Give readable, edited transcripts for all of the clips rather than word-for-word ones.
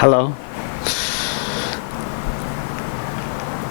Hello,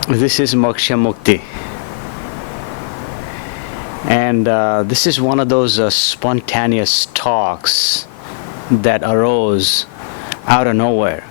this is Moksha Mukti, and this is one of those spontaneous talks that arose out of nowhere.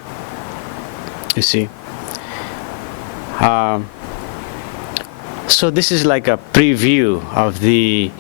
You see, so this is like a preview of the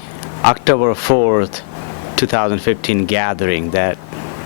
October 4th, 2015 gathering that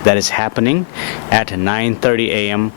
is happening at 9:30 a.m.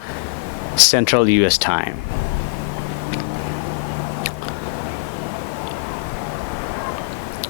Central U.S. time.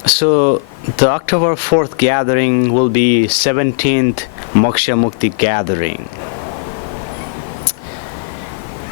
So the October 4th gathering will be 17th Moksha Mukti gathering.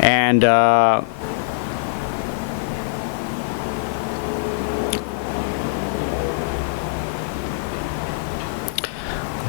And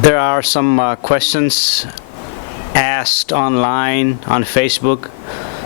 there are some questions asked online on Facebook,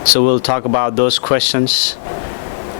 so we'll talk about those questions,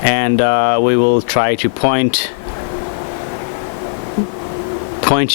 and we will try to point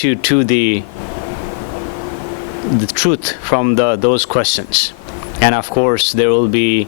you to the truth from those questions. And of course there will be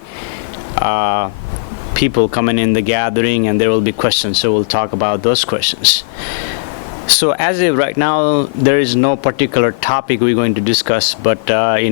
people coming in the gathering, and there will be questions, so we'll talk about those questions. So as of right now, there is no particular topic we're going to discuss, but by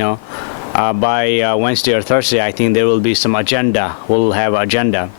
Wednesday or Thursday, I think there will be some agenda. We'll have agenda,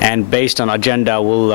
and based on agenda, we'll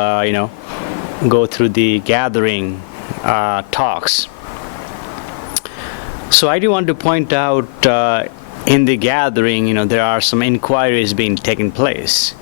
go through the gathering talks. So I do want to point out in the gathering, there are some inquiries being taken place,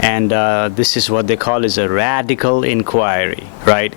and this is what they call is a radical inquiry, right?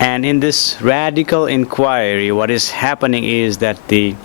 And in this radical inquiry, what is happening is that the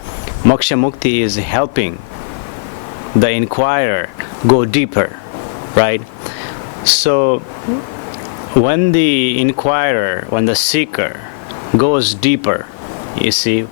Moksha Mukti is helping the inquirer go deeper, right? So when the inquirer, when the seeker goes deeper, you see,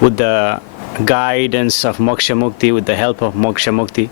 with the guidance of Moksha Mukti, with the help of Moksha Mukti,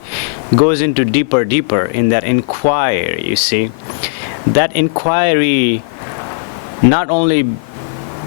goes into deeper in that inquiry, you see, that inquiry not only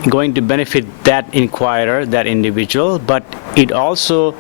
going to benefit that inquirer, that individual, but it also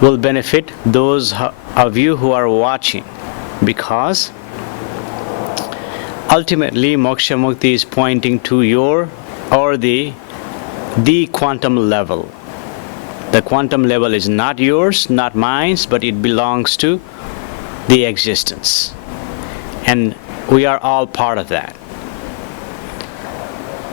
will benefit those of you who are watching, because ultimately Moksha Mukti is pointing to your or the quantum level. The quantum level is not yours, not mine, but it belongs to the existence, and we are all part of that.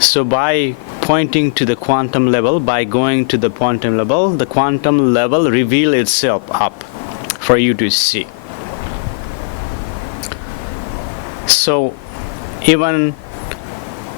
So by pointing to the quantum level, by going to the quantum level reveal itself up for you to see. So even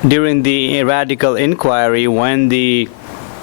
during the radical inquiry, when the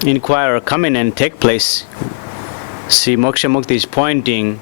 inquirer come in and take place, see, Moksha Mukti is pointing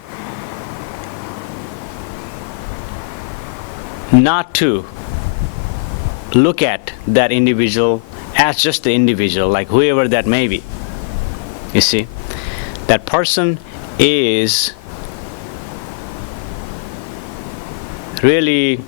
not to look at that individual as just the individual, like whoever that may be. You see, that person is really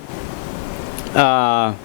not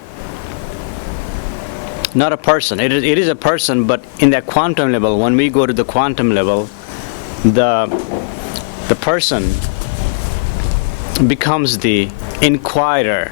a person. It is a person, but in that quantum level, when we go to the quantum level, the person becomes the inquirer,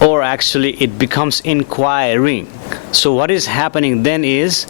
or actually it becomes inquiring. So what is happening then is,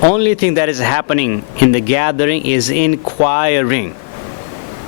only thing that is happening in the gathering is inquiring,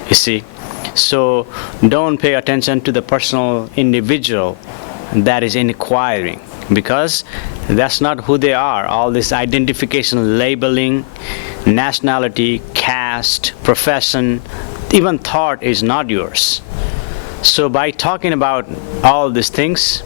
you see. So don't pay attention to the personal individual that is inquiring, because that's not who they are. All this identification, labeling, nationality, caste, profession, even thought is not yours. So by talking about all these things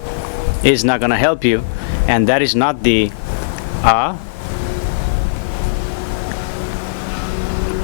is not going to help you, and that is not the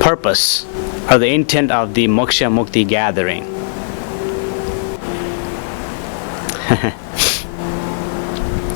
purpose or the intent of the Moksha Mukti gathering.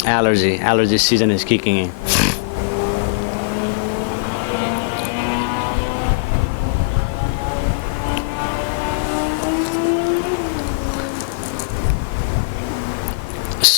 Allergy season is kicking in.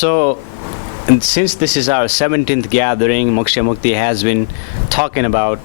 So, and since this is our 17th gathering, Moksha Mukti has been talking about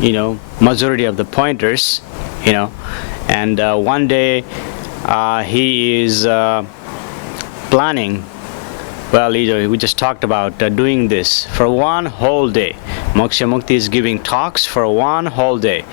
majority of the pointers, and one day he is planning. Well, we just talked about doing this for one whole day. Moksha Mukti is giving talks for one whole day,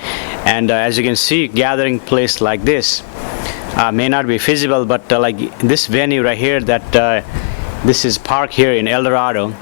and as you can see, gathering place like this may not be feasible, but like this venue right here, that this is park here in El Dorado.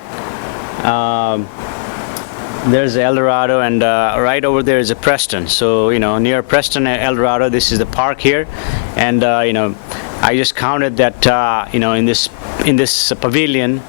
There's El Dorado, and right over there is a Preston. So near Preston and El Dorado, this is the park here, and I just counted that in this pavilion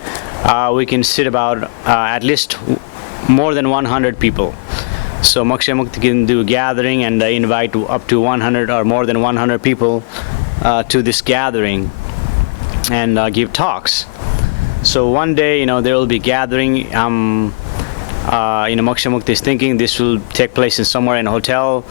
we can sit about at least more than 100 people. So Moksha Mukti can do gathering and invite up to 100 or more than 100 people to this gathering and give talks. So one day there will be gathering. Moksha Mukti is thinking this will take place in somewhere in a hotel,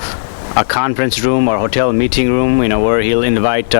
a conference room or hotel meeting room, where he'll invite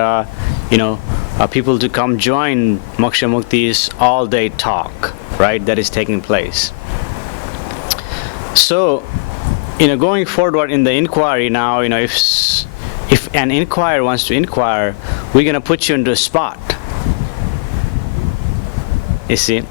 people to come join Moksha Mukti's all-day talk, right? That is taking place. So, going forward in the inquiry now, if an inquirer wants to inquire, we're gonna put you into a spot. You see,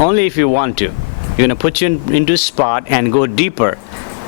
only if you want to. You're gonna put you into a spot and go deeper,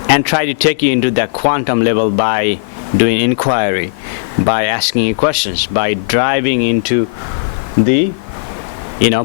and try to take you into that quantum level by doing inquiry, by asking you questions, by driving into the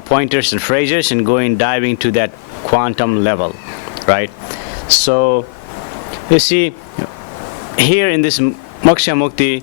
pointers and phrases and diving to that quantum level, right? So you see here in this Moksha Mukti,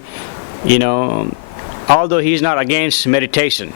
although he's not against meditation.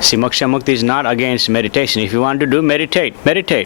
See, Moksha Mukti is not against meditation. If you want to do meditate.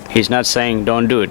He's not saying don't do it.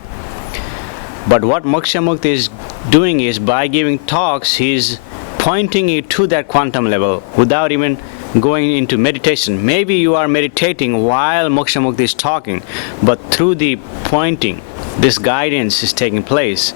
But what Moksha Mukti is doing is, by giving talks, he's pointing you to that quantum level without even going into meditation. Maybe you are meditating while Moksha Mukti is talking, but through the pointing, this guidance is taking place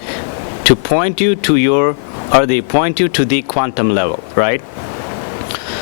to point you to the quantum level, right?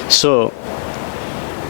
So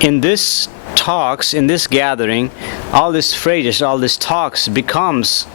in this talks, in this gathering, all these phrases, all these talks becomes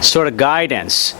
sort of guidance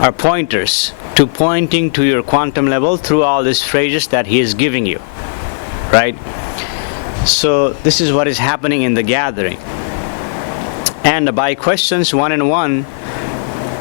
or pointers to pointing to your quantum level through all these phrases that he is giving you, right? So this is what is happening in the gathering. And by questions one-on-one,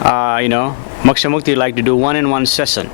Moksha Mukti like to do one-on-one session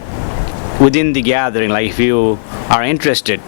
within the gathering. Like if you are interested,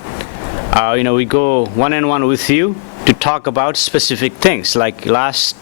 we go one-on-one with you to talk about specific things. Like last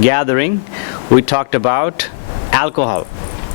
gathering, we talked about alcohol,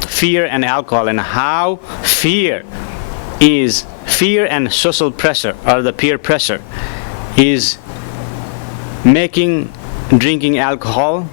fear and alcohol, and how fear and social pressure, or the peer pressure, is making drinking alcohol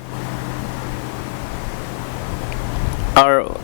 or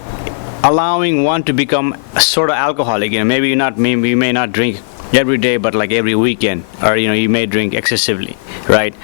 allowing one to become a sort of alcoholic. Maybe you may not drink every day, but like every weekend, or you may drink excessively, right?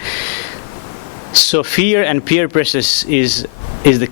So fear and peer pressure is the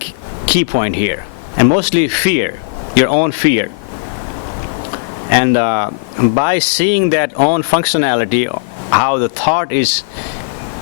key point here, and mostly fear, your own fear. And by seeing that own functionality, how the thought is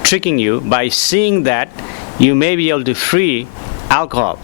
tricking you, by seeing that, you may be able to free alcohol.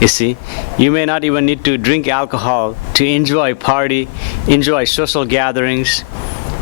You see, you may not even need to drink alcohol to enjoy party, enjoy social gatherings.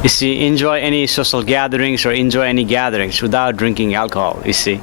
You see, enjoy any social gatherings or enjoy any gatherings without drinking alcohol, you see.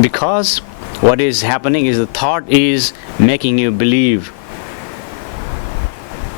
Because what is happening is the thought is making you believe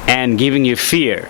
and giving you fear.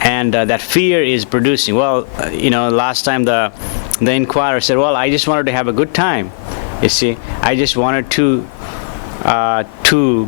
And that fear is producing, last time the inquirer said, well, I just wanted to have a good time. You see, I just wanted to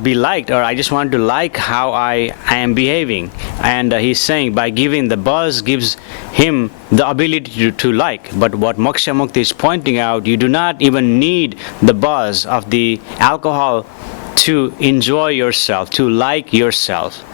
be liked, or I just wanted to like how I am behaving. And he's saying by giving the buzz gives him the ability to like. But what Moksha Mukti is pointing out, you do not even need the buzz of the alcohol to enjoy yourself, to like yourself.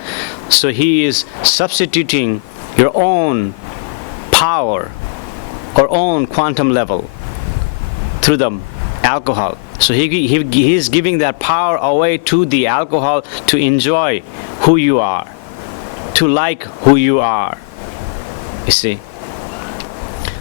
So he is substituting your own power or own quantum level through the alcohol. So he is giving that power away to the alcohol to enjoy who you are, to like who you are. You see.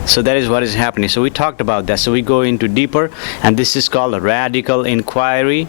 So that is what is happening. So we talked about that. So we go into deeper, and this is called a radical inquiry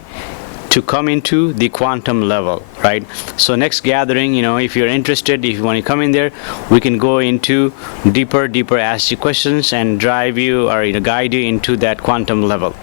to come into the quantum level, right? So next gathering, if you're interested, if you want to come in there, we can go into deeper, ask you questions and drive you or guide you into that quantum level.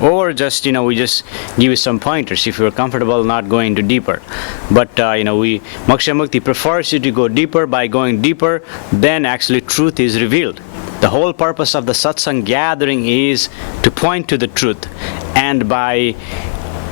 Or just, we just give you some pointers if you're comfortable not going into deeper. But, Moksha Mukti prefers you to go deeper. By going deeper, then actually truth is revealed. The whole purpose of the satsang gathering is to point to the truth. And by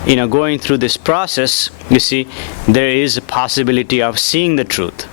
going through this process, you see, there is a possibility of seeing the truth,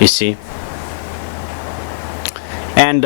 you see. And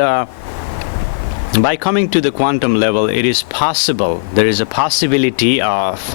by coming to the quantum level, it is possible, there is a possibility of,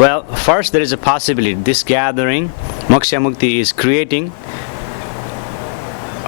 well, first there is a possibility, this gathering, Moksha Mukti is creating,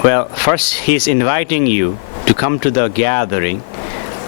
well, first he is inviting you to come to the gathering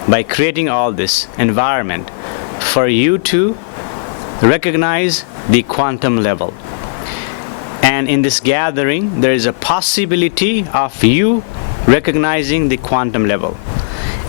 by creating all this environment for you to recognize the quantum level. And in this gathering, there is a possibility of you recognizing the quantum level.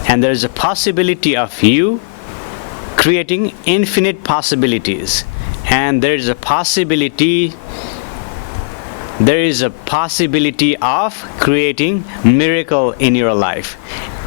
And there is a possibility of you creating infinite possibilities. And there is a possibility of creating miracle in your life.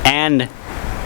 And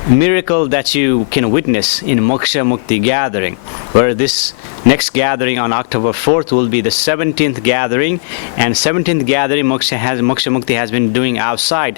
miracle that you can witness in Moksha Mukti gathering, where this next gathering on October 4th will be the 17th gathering, and 17th gathering Moksha Mukti has been doing outside,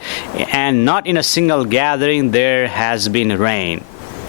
and not in a single gathering there has been rain.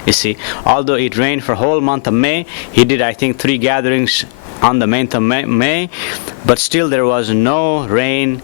You see, although it rained for whole month of May, he did I think 3 gatherings on the month of May, but still there was no rain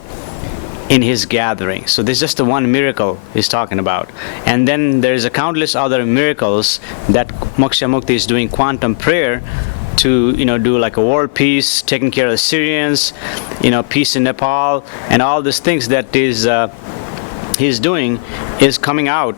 in his gathering. So this is just the one miracle he's talking about. And then there is a countless other miracles that Moksha Mukti is doing quantum prayer to do like a world peace, taking care of the Syrians, peace in Nepal, and all these things that is he's doing is coming out,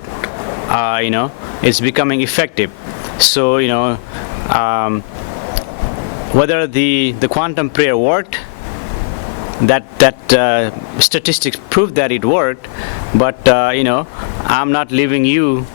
it's becoming effective. So whether the quantum prayer worked, that statistics prove that it worked, but I'm not leaving you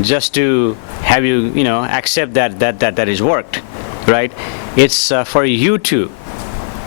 just to have you accept that is worked, right? It's for you to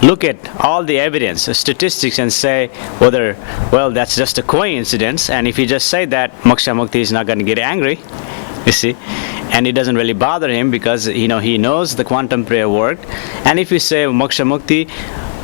look at all the evidence, the statistics, and say whether, well, that's just a coincidence. And if you just say that, Moksha Mukti is not going to get angry, you see, and it doesn't really bother him because he knows the quantum prayer worked. And if you say, Moksha Mukti,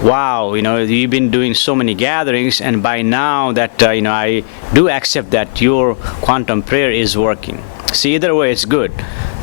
wow, you've been doing so many gatherings, and by now that I do accept that your quantum prayer is working. See, either way it's good,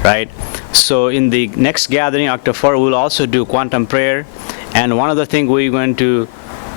right? So in the next gathering, October 4, we'll also do quantum prayer. And one other thing we're going to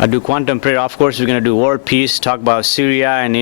do quantum prayer, of course we're going to do world peace, talk about Syria and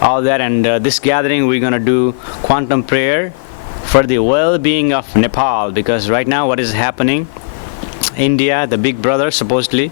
all that. And this gathering we're going to do quantum prayer for the well-being of Nepal, because right now what is happening, India, the big brother, supposedly,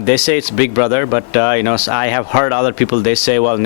they say it's big brother, but I have heard other people, they say, well,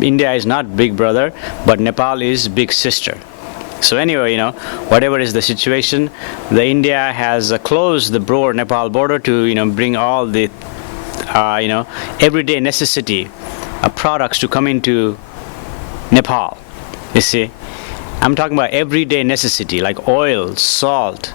India is not big brother, but Nepal is big sister. So anyway, whatever is the situation, the India has closed the Nepal border to bring all the everyday necessity products to come into Nepal. You see, I'm talking about everyday necessity like oil, salt,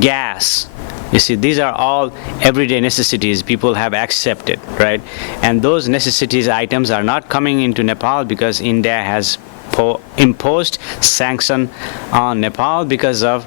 gas. You see, these are all everyday necessities people have accepted, right? And those necessities items are not coming into Nepal because India has imposed sanction on Nepal because of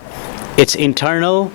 its internal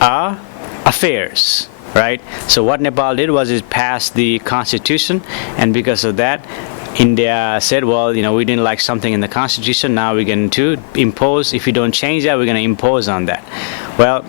affairs, right? So what Nepal did was it passed the constitution, and because of that, India said, well, we didn't like something in the constitution, now we're going to impose, if you don't change that, we're going to impose on that. Well,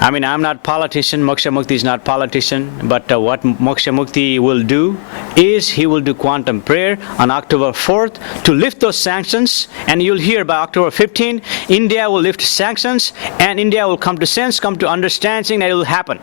I'm not politician, Moksha Mukti is not politician, but what Moksha Mukti will do is he will do quantum prayer on October 4th to lift those sanctions, and you'll hear by October 15th, India will lift sanctions, and India will come to sense, come to understanding that it will happen.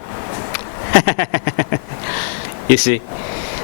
You see?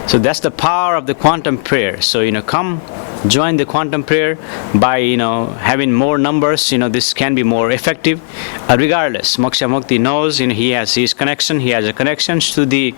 So that's the power of the quantum prayer. So, come join the quantum prayer by, having more numbers, this can be more effective. Regardless, Moksha Mukti knows, he has his connection, he has a connection to the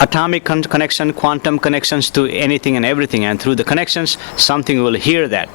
atomic connection, quantum connections to anything and everything, and through the connections, something will hear that.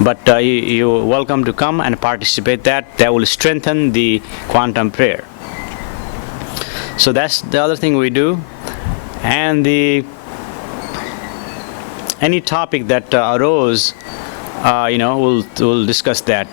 But you're welcome to come and participate. That will strengthen the quantum prayer. So that's the other thing we do. And any topic that arose, we'll discuss that.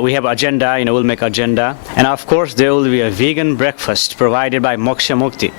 We have agenda. We'll make agenda, and of course there will be a vegan breakfast provided by Moksha Mukti.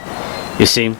You see,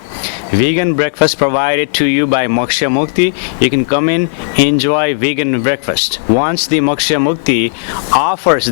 vegan breakfast provided to you by Moksha Mukti. You can come in, enjoy vegan breakfast. Once the Moksha Mukti offers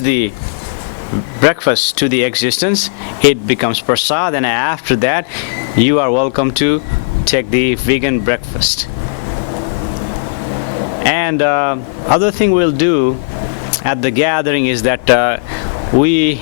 the breakfast to the existence, it becomes prasad, and after that you are welcome to take the vegan breakfast. And other thing we'll do at the gathering is that we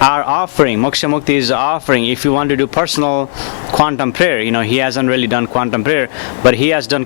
are offering, Moksha Mukti is offering, if you want to do personal quantum prayer. He hasn't really done quantum prayer, but he has done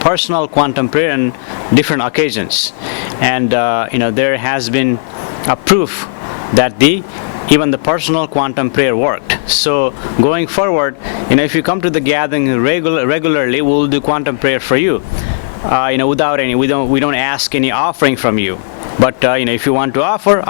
personal quantum prayer on different occasions. And there has been a proof that even the personal quantum prayer worked. So going forward, if you come to the gathering regularly, we'll do quantum prayer for you. Without any, we don't ask any offering from you. But if you want to offer,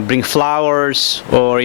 bring flowers, or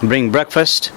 bring breakfast,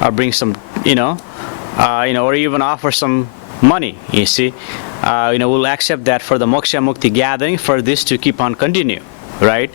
or bring some, or even offer some money. You see, we'll accept that for the Moksha Mukti gathering, for this to keep on continue, right?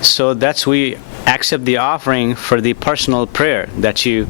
So we accept the offering for the personal prayer that we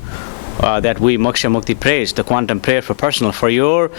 Moksha Mukti prays, the quantum prayer for personal, for your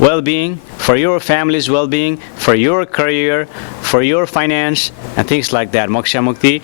well-being, for your family's well-being, for your career, for your finance, and things like that. Moksha Mukti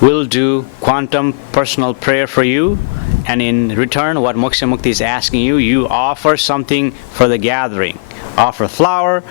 will do quantum personal prayer for you, and in return, what Moksha Mukti is asking you, you offer something for the gathering. Offer flower,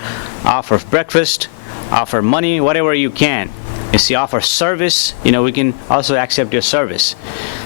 offer breakfast, offer money, whatever you can. You see, offer service. We can also accept your service.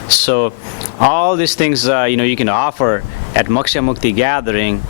So all these things, you can offer at Moksha Mukti gathering,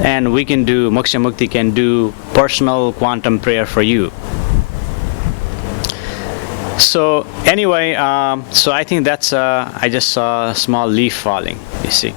and Moksha Mukti can do personal quantum prayer for you. So anyway, so I think that's, I just saw a small leaf falling, you see.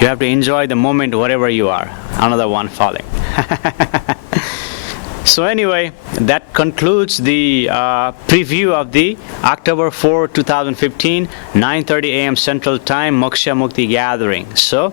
You have to enjoy the moment wherever you are. Another one falling. So anyway, that concludes the preview of the October 4, 2015, 9:30 a.m. Central Time Moksha Mukti gathering. So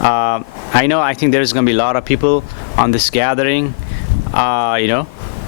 I think there's going to be a lot of people on this gathering.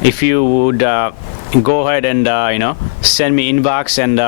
If you would go ahead and send me inbox and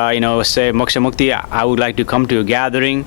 say, Moksha Mukti, I would like to come to a gathering.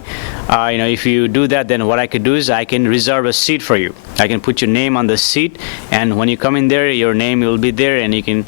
If you do that, then what I could do is I can reserve a seat for you. I can put your name on the seat, and when you come in there, your name will be there, and you can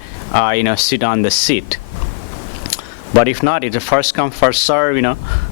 sit on the seat. But if not, it's a first come first serve.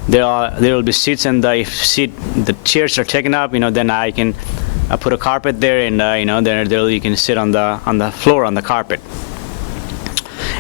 There will be seats, and if the chairs are taken up, then I can put a carpet there, and there you can sit on the floor on the carpet.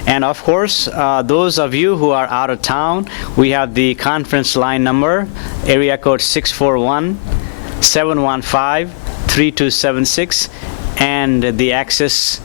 And of course, those of you who are out of town, we have the conference line number, area code 641-715-3276, and the access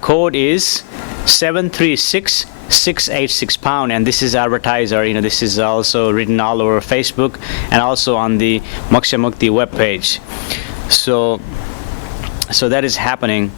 code is 736-686#, and this is advertiser. This is also written all over Facebook and also on the Moksha Mukti webpage. So that is happening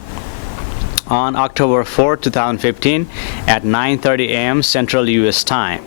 on October 4, 2015 at 9:30 a.m. Central U.S. time.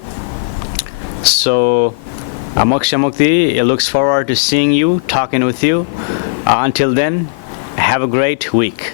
So Moksha Mukti looks forward to seeing you, talking with you. Until then, have a great week.